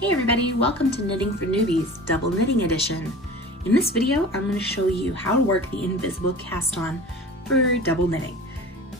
Hey everybody, welcome to Knitting for Newbies, Double Knitting Edition. In this video, I'm going to show you how to work the invisible cast-on for double knitting.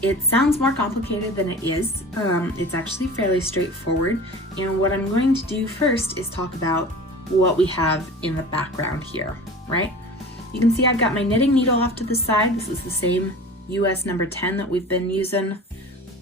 It sounds more complicated than it is. It's actually fairly straightforward, and what I'm going to do first is talk about what we have in the background here, right? You can see I've got my knitting needle off to the side. This is the same US number 10 that we've been using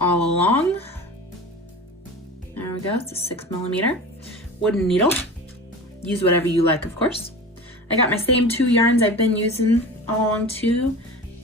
all along. There we go, it's a 6mm. Wooden needle. Use whatever you like, of course. I got my same 2 yarns I've been using all along too.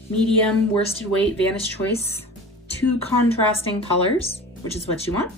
Medium, worsted weight, Vantage Choice. 2 contrasting colors, which is what you want.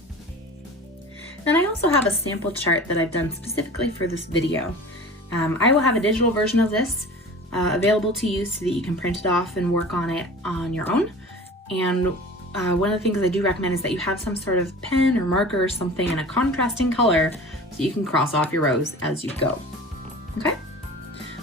Then I also have a sample chart that I've done specifically for this video. I will have a digital version of this available to you so that you can print it off and work on it on your own. And one of the things I do recommend is that you have some sort of pen or marker or something in a contrasting color so you can cross off your rows as you go. Okay?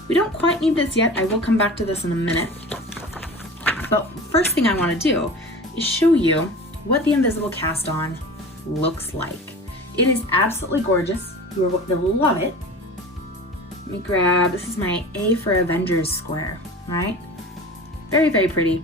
We don't quite need this yet. I will come back to this in a minute. But first thing I want to do is show you what the invisible cast on looks like. It is absolutely gorgeous. You are going to love it. Let me grab, this is my A for Avengers square, right? Very, very pretty.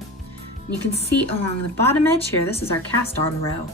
You can see along the bottom edge here, this is our cast on row.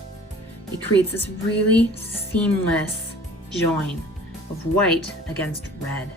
It creates this really seamless join of white against red.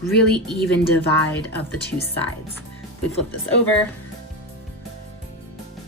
Really even divide of the 2 sides. If we flip this over,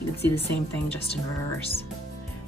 you can see the same thing just in reverse.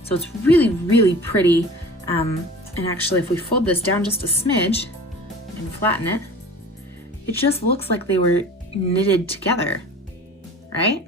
So it's really, really pretty. And actually, if we fold this down just a smidge and flatten it, it just looks like they were knitted together, right?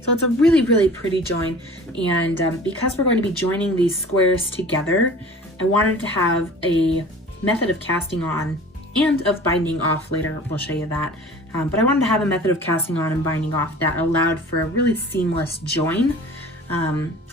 So it's a really, really pretty join. And because we're going to be joining these squares together, I wanted to have a method of casting on and of binding off later. We'll show you that. But I wanted to have a method of casting on and binding off that allowed for a really seamless join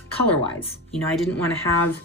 color-wise. You know, I didn't want to have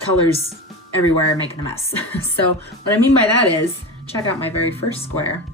colors everywhere making a mess. So what I mean by that is, check out my very first square,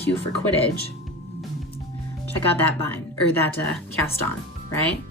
Q for Quidditch. Check out that bind, or that cast on, right?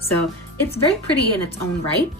So it's very pretty in its own right,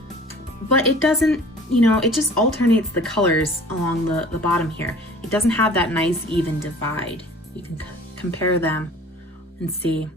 but it doesn't, you know, it just alternates the colors along the bottom here. It doesn't have that nice even divide. You can compare them and see.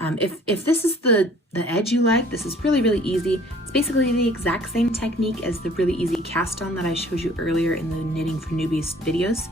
If this is the edge you like, this is really, really easy. It's basically the exact same technique as the really easy cast on that I showed you earlier in the Knitting for Newbies videos,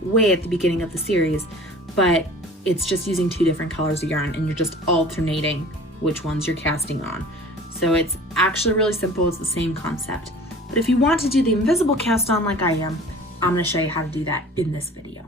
way at the beginning of the series, but it's just using 2 different colors of yarn and you're just alternating which ones you're casting on. So it's actually really simple, it's the same concept. But if you want to do the invisible cast on like I am, I'm gonna show you how to do that in this video.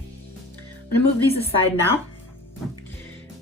I'm gonna move these aside now.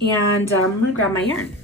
And I'm gonna grab my yarn.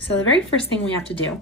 So the very first thing we have to do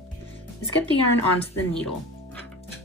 is get the yarn onto the needle.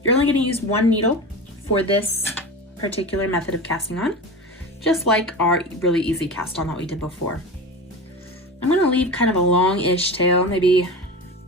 You're only gonna use 1 needle for this particular method of casting on, just like our really easy cast on that we did before. I'm gonna leave kind of a long-ish tail, maybe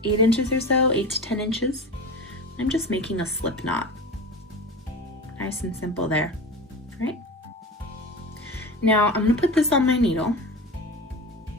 8 inches or so, 8 to 10 inches. I'm just making a slip knot. Nice and simple there, right? Now I'm gonna put this on my needle,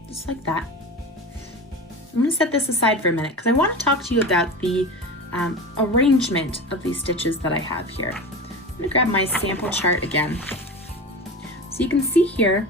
just like that. I'm gonna set this aside for a minute because I want to talk to you about the arrangement of these stitches that I have here. I'm gonna grab my sample chart again. So you can see here,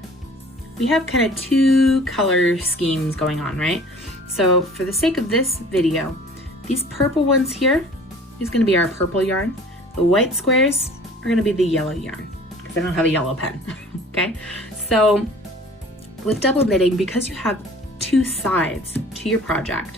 we have kind of 2 color schemes going on, right? So for the sake of this video, these purple ones here, is gonna be our purple yarn. The white squares are gonna be the yellow yarn because I don't have a yellow pen, okay? So with double knitting, because you have 2 sides to your project,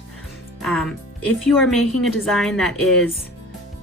if you are making a design that is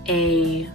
a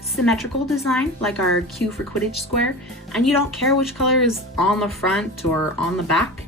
symmetrical design, like our Q for Quidditch square, and you don't care which color is on the front or on the back,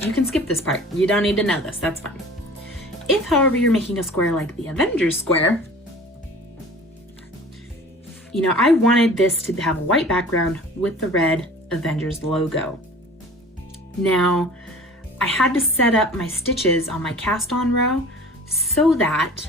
you can skip this part. You don't need to know this, that's fine. If, however, you're making a square like the Avengers square, you know, I wanted this to have a white background with the red Avengers logo. Now, I had to set up my stitches on my cast on row so that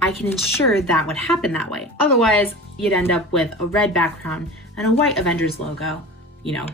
I can ensure that would happen that way. Otherwise, you'd end up with a red background and a white Avengers logo, you know,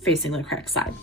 facing the correct side.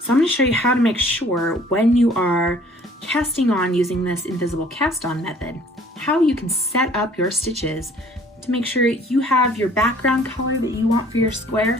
So I'm going to show you how to make sure when you are casting on using this invisible cast on method, how you can set up your stitches to make sure you have your background color that you want for your square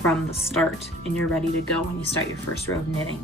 from the start and you're ready to go when you start your first row of knitting.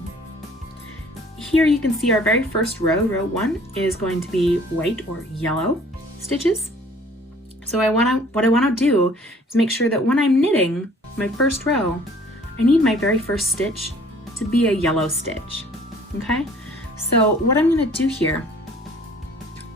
Here you can see our very first row, row 1, is going to be white or yellow stitches. So what I want to do is make sure that when I'm knitting my first row, I need my very first stitch to be a yellow stitch, okay? So what I'm gonna do here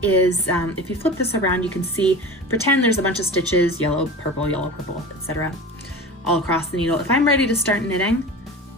is, if you flip this around, you can see, pretend there's a bunch of stitches, yellow, purple, etc., all across the needle. If I'm ready to start knitting,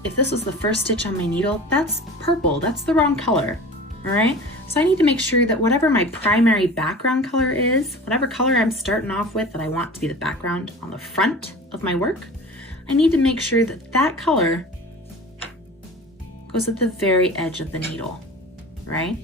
if this was the first stitch on my needle, that's purple, that's the wrong color, all right? So I need to make sure that whatever my primary background color is, whatever color I'm starting off with that I want to be the background on the front of my work, I need to make sure that that color goes at the very edge of the needle, right?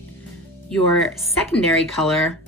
Your secondary color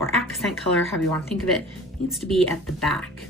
or accent color, however you want to think of it, needs to be at the back.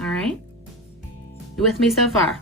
All right? You with me so far?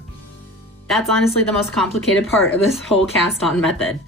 That's honestly the most complicated part of this whole cast on method.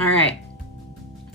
All right.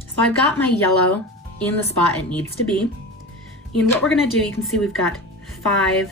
So I've got my yellow in the spot it needs to be. And what we're gonna do, you can see we've got 5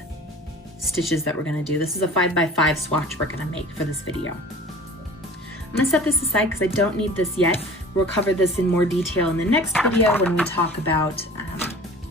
stitches that we're gonna do. This is a 5x5 swatch we're gonna make for this video. I'm gonna set this aside because I don't need this yet. We'll cover this in more detail in the next video when we talk about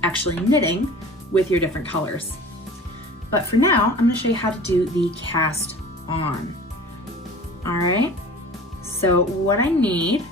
actually knitting with your different colors. But for now, I'm gonna show you how to do the cast on. All right, so what I need,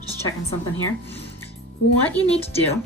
just checking something here. What you need to do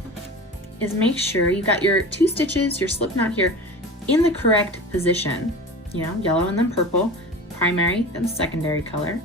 is make sure you got your 2 stitches, your slip knot here, in the correct position. You know, yellow and then purple, primary and secondary color,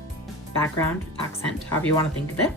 background, accent, however you want to think of it.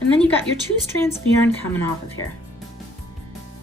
And then you got your 2 strands of yarn coming off of here.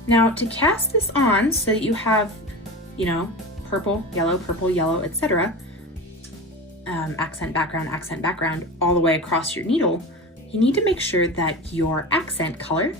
Now to cast this on so that you have, you know, purple, yellow, etc., accent, background, all the way across your needle, you need to make sure that your accent color,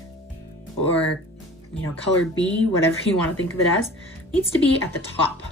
or, you know, color B, whatever you want to think of it as, needs to be at the top.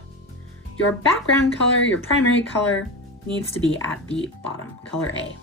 Your background color, your primary color, needs to be at the bottom, color A,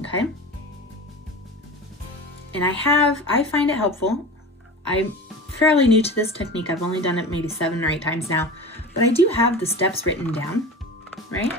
okay? And I find it helpful. I'm fairly new to this technique. I've only done it maybe 7 or 8 times now, but I do have the steps written down, right?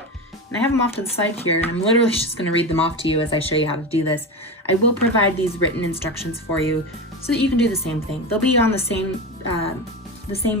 And I have them off to the side here, and I'm literally just gonna read them off to you as I show you how to do this. I will provide these written instructions for you so that you can do the same thing. They'll be on the same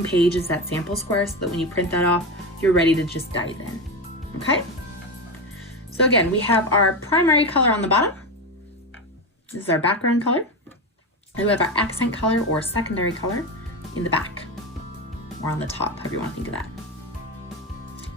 page as that sample square, so that when you print that off, you're ready to just dive in, okay? So again, we have our primary color on the bottom. This is our background color. And we have our accent color or secondary color in the back, or on the top, however you want to think of that.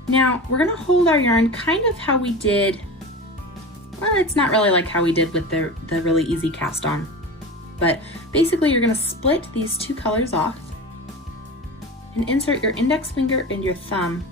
Now, we're gonna hold our yarn kind of how we did, well, it's not really like how we did with the really easy cast on, but basically you're gonna split these 2 colors off and insert your index finger and your thumb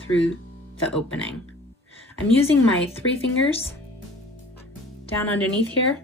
through the opening. I'm using my 3 fingers down underneath here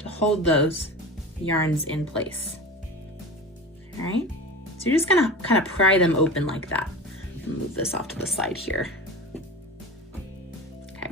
to hold those yarns in place. All right, so you're just gonna kind of pry them open like that. Move this off to the side here. Okay,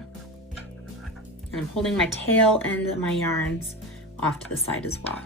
and I'm holding my tail and my yarns off to the side as well.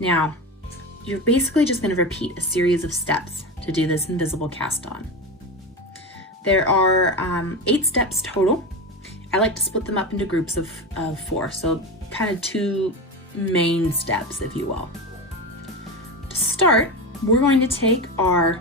Now, you're basically just gonna repeat a series of steps to do this invisible cast on. There are 8 steps total. I like to split them up into groups of 4, so kind of 2 main steps, if you will. To start, we're going to take our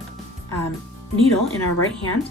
needle in our right hand,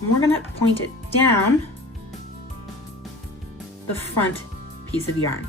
and we're gonna point it down the front piece of yarn.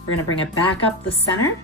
We're gonna bring it back up the center,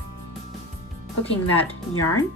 hooking that yarn,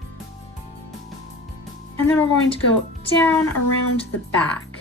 and then we're going to go down around the back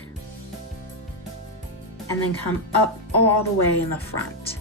and then come up all the way in the front.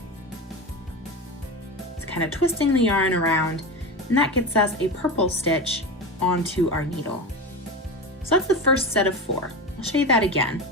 It's kind of twisting the yarn around, and that gets us a purple stitch onto our needle. So that's the first set of 4. I'll show you that again.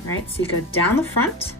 All right, so you go down the front,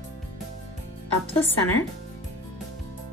up the center,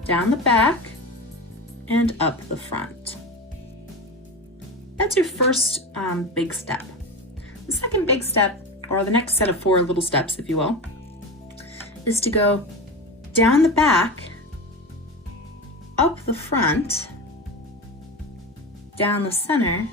down the back, and up the front. That's your first big step. The second big step, or the next set of 4 little steps, if you will, is to go down the back, up the front, down the center,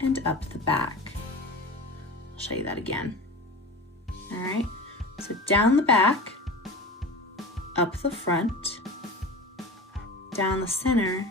and up the back. I'll show you that again. All right, so down the back, up the front, down the center,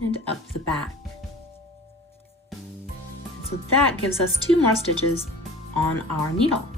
and up the back. So that gives us 2 more stitches on our needle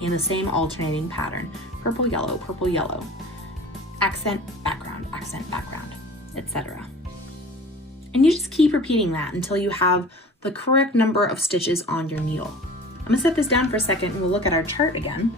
in the same alternating pattern. Purple, yellow, accent, background, etc. And you just keep repeating that until you have the correct number of stitches on your needle. I'm gonna set this down for a second and we'll look at our chart again.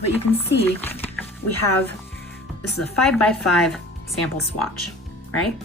But you can see we have, this is a 5x5 sample swatch, right?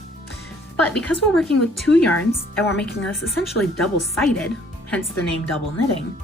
But because we're working with 2 yarns and we're making this essentially double-sided, hence the name double knitting,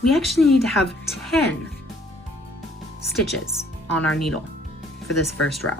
we actually need to have 10 stitches on our needle for this first row.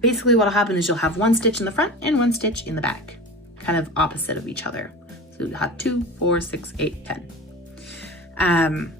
Basically what'll happen is you'll have 1 stitch in the front and 1 stitch in the back, kind of opposite of each other. So you'll have 2, 4, 6, 8, 10.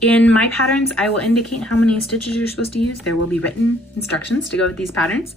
In my patterns, I will indicate how many stitches you're supposed to use. There will be written instructions to go with these patterns.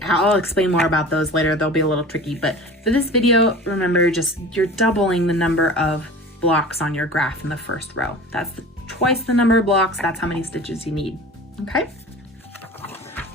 I'll explain more about those later. They'll be a little tricky, but for this video, remember just you're doubling the number of blocks on your graph in the first row. That's twice the number of blocks. That's how many stitches you need, okay?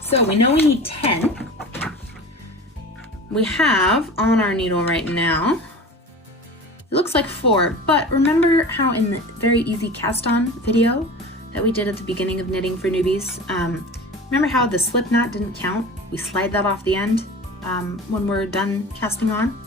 So we know we need 10. We have on our needle right now, it looks like 4, but remember how in the very easy cast on video that we did at the beginning of Knitting for Newbies, remember how the slip knot didn't count? We slide that off the end when we're done casting on.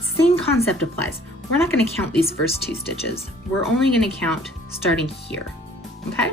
Same concept applies. We're not going to count these first 2 stitches. We're only going to count starting here, okay?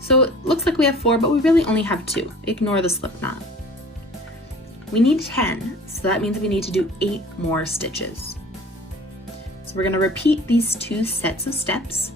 So it looks like we have 4, but we really only have 2. Ignore the slip knot. We need 10, so that means we need to do 8 more stitches. So we're going to repeat these 2 sets of steps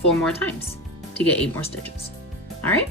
4 more times to get 8 more stitches. All right?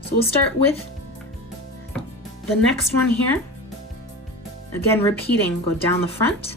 So we'll start with the next one here. Again, repeating, go down the front,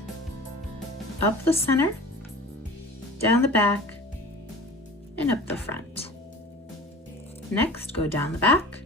up the center, down the back, and up the front. Next, go down the back,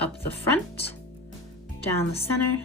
up the front, down the center,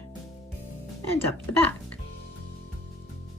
and up the back.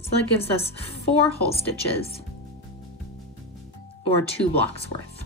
So that gives us 4 whole stitches, or 2 blocks worth.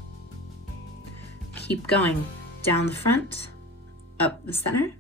Keep going, down the front, up the center,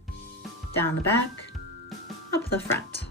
down the back, up the front.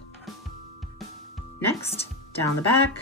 Next, down the back,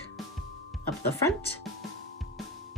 up the front,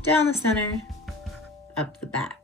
down the center, up the back.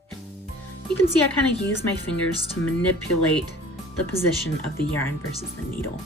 You can see I kind of use my fingers to manipulate the position of the yarn versus the needle.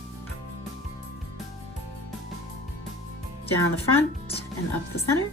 Down the front and up the center,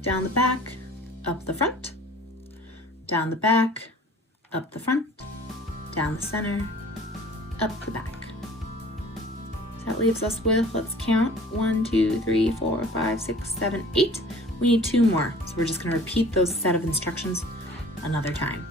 down the back, up the front, down the back, up the front, down the center, up the back. So that leaves us with, let's count, 1, 2, 3, 4, 5, 6, 7, 8. We need 2 more, so we're just going to repeat those set of instructions another time.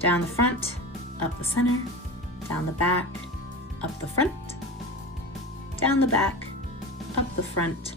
Down the front, up the center, down the back, up the front, down the back, up the front,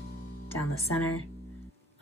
down the center,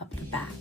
up the back.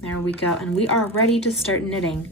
There we go, and we are ready to start knitting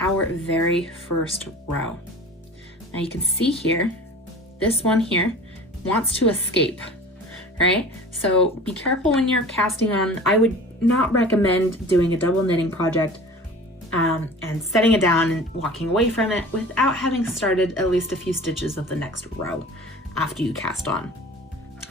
our very first row. Now you can see here, this one here wants to escape, right? So be careful when you're casting on. I would not recommend doing a double knitting project and setting it down and walking away from it without having started at least a few stitches of the next row after you cast on.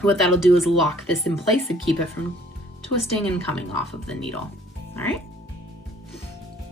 What that'll do is lock this in place and keep it from twisting and coming off of the needle, all right?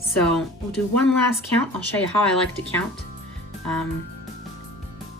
So we'll do one last count. I'll show you how I like to count.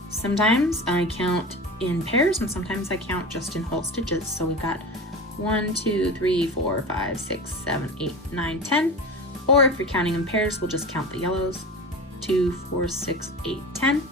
Sometimes I count in pairs and sometimes I count just in whole stitches. So we've got 1, 2, 3, 4, 5, 6, 7, 8, 9, 10. Or if you're counting in pairs, we'll just count the yellows. 2, 4, 6, 8, 10.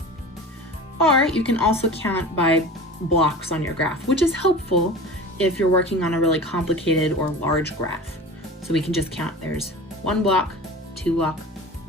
Or you can also count by blocks on your graph, which is helpful if you're working on a really complicated or large graph. So we can just count, there's 1 block, 2 block,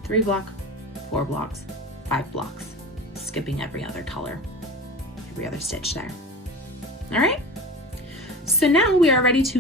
3 block, 4 blocks, 5 blocks, skipping every other color, every other stitch there. All right, so now we are ready to